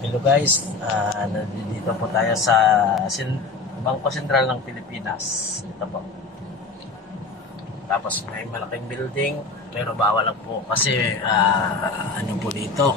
Hello guys, nandito po tayo sa Bangko Sentral ng Pilipinas. Ito po. Tapos may malaking building, pero bawal lang po kasi ano po dito,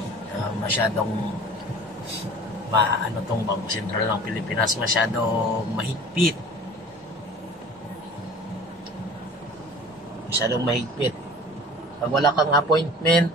masyadong ano tong Bangko Sentral ng Pilipinas, masyadong mahigpit. Masyadong mahigpit. Pag wala kang appointment,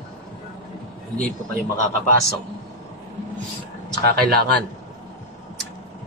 hindi po kayo makakapasok. Tsaka kailangan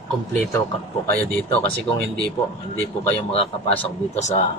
kumpleto po kayo dito kasi kung hindi po kayo makakapasok dito sa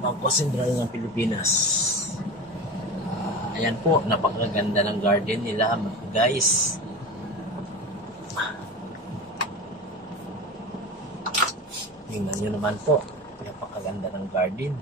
Bangko Sentral ng Pilipinas. Ayan po, napakaganda ng garden nila guys. Tingnan nyo naman po, napakaganda ng garden.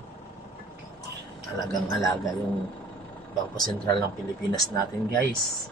Alagang-alaga yung Bangko Sentral ng Pilipinas natin guys.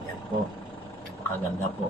Ayan po, napakaganda po.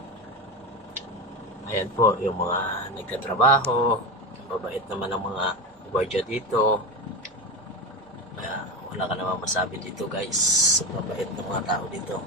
Ayan po, yung mga nagtatrabaho, mabait naman ang mga gwardiya dito. Kaya wala ka naman masabi dito guys, mabait ng mga tao dito.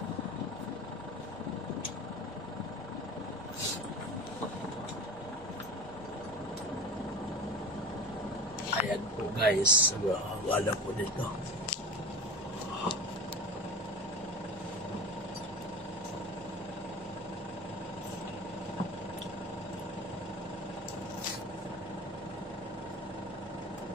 Ayan po guys, wala po dito.